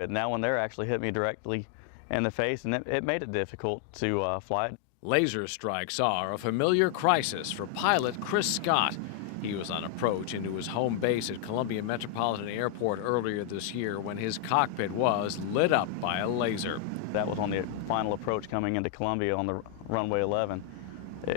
But now when they're actually hit me directly in the face, and it made it difficult to fly it. Laser strikes are a familiar crisis for pilot Chris Scott. He was on approach into his home base at Columbia Metropolitan Airport earlier this year when his cockpit was lit up by a laser. That was on the final approach coming into Columbia on the runway 11.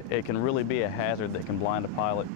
It can really be a hazard that can blind a pilot.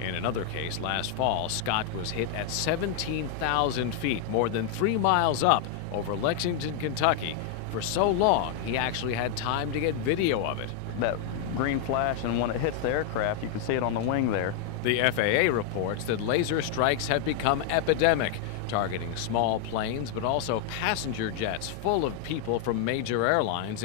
In another case last fall, Scott was hit at 17,000 feet, more than 3 miles up over Lexington, Kentucky. For so long, he actually had time to get video of it. That green flash, and when it hits the aircraft, you can see it on the wing there. The FAA reports that laser strikes have become epidemic, targeting small planes, but also passenger jets full of people from major airlines,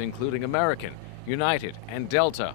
including American, United, and Delta.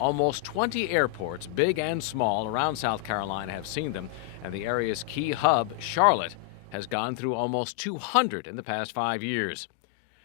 Almost 20 airports, big and small, around South Carolina have seen them, and the area's key hub, Charlotte, has gone through almost 200 in the past 5 years.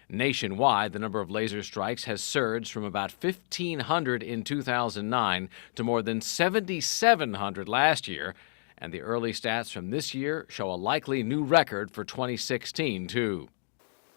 Nationwide, the number of laser strikes has surged from about 1,500 in 2009 to more than 7,700 last year, and the early stats from this year show a likely new record for 2016, too.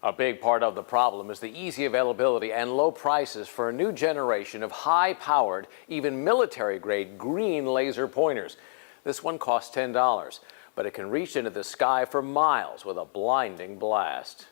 A big part of the problem is the easy availability and low prices for a new generation of high-powered, even military-grade green laser pointers. This one costs $10, but it can reach into the sky for miles with a blinding blast.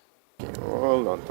Hold on.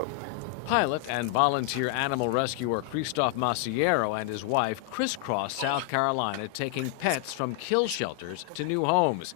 Pilot and volunteer animal rescuer Christophe Maciero and his wife crisscrossed South Carolina taking pets from kill shelters to new homes.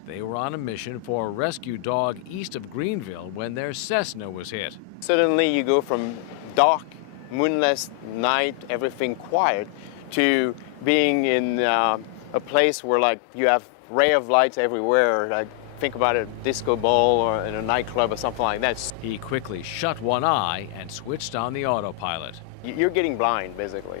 They were on a mission for a rescue dog east of Greenville when their Cessna was hit. Suddenly you go from dark, moonless night, everything quiet, to being in a place where like you have ray of lights everywhere. Like think about a disco ball or in a nightclub or something like that. He quickly shut one eye and switched on the autopilot. You're getting blind, basically,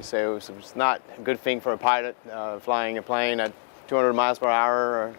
so it's not a good thing for a pilot flying a plane at 200 miles per hour or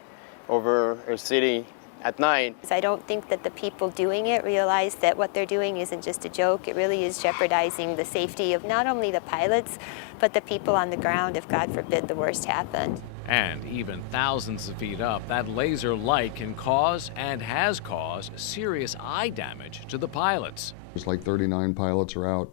over a city at night. I don't think that the people doing it realize that what they're doing isn't just a joke. It really is jeopardizing the safety of not only the pilots, but the people on the ground if, God forbid, the worst happened. And even thousands of feet up, that laser light can cause and has caused serious eye damage to the pilots. It's like 39 pilots are out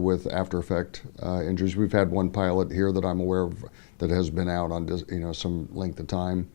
with after effect injuries. We've had one pilot here that I'm aware of that has been out on some length of time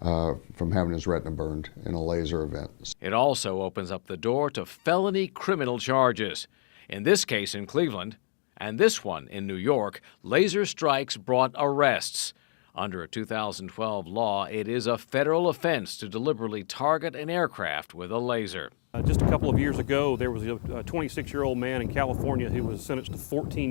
from having his retina burned in a laser event. It also opens up the door to felony criminal charges. In this case in Cleveland, and this one in New York, laser strikes brought arrests. Under a 2012 law, it is a federal offense to deliberately target an aircraft with a laser. Just a couple of years ago, there was a 26-year-old man in California who was sentenced to 14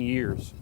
years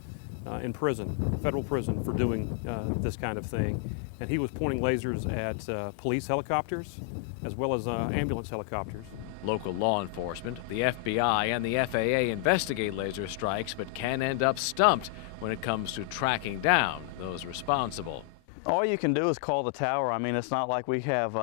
in prison, federal prison, for doing this kind of thing. And he was pointing lasers at police helicopters as well as ambulance helicopters. Local law enforcement, the FBI, and the FAA investigate laser strikes, but can end up stumped when it comes to tracking down those responsible. All you can do is call the tower. I mean, it's not like we have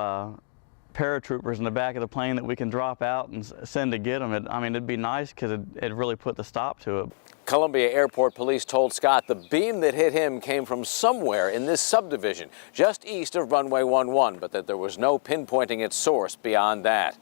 paratroopers in the back of the plane that we can drop out and send to get them. I mean, it'd be nice because it really put the stop to it. Columbia Airport police told Scott the beam that hit him came from somewhere in this subdivision, just east of runway 11, but that there was no pinpointing its source beyond that.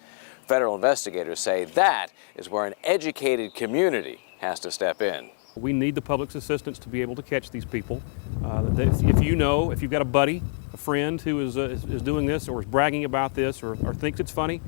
Federal investigators say that is where an educated community has to step in. We need the public's assistance to be able to catch these people. If you've got a buddy, a friend who is doing this or is bragging about this or thinks it's funny,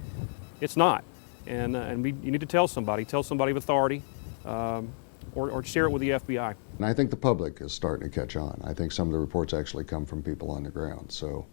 it's not. And you need to tell somebody of authority, or share it with the FBI. And I think the public is starting to catch on. I think some of the reports actually come from people on the ground. So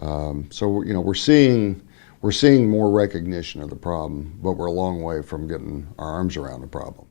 we're seeing more recognition of the problem, but we're a long way from getting our arms around the problem.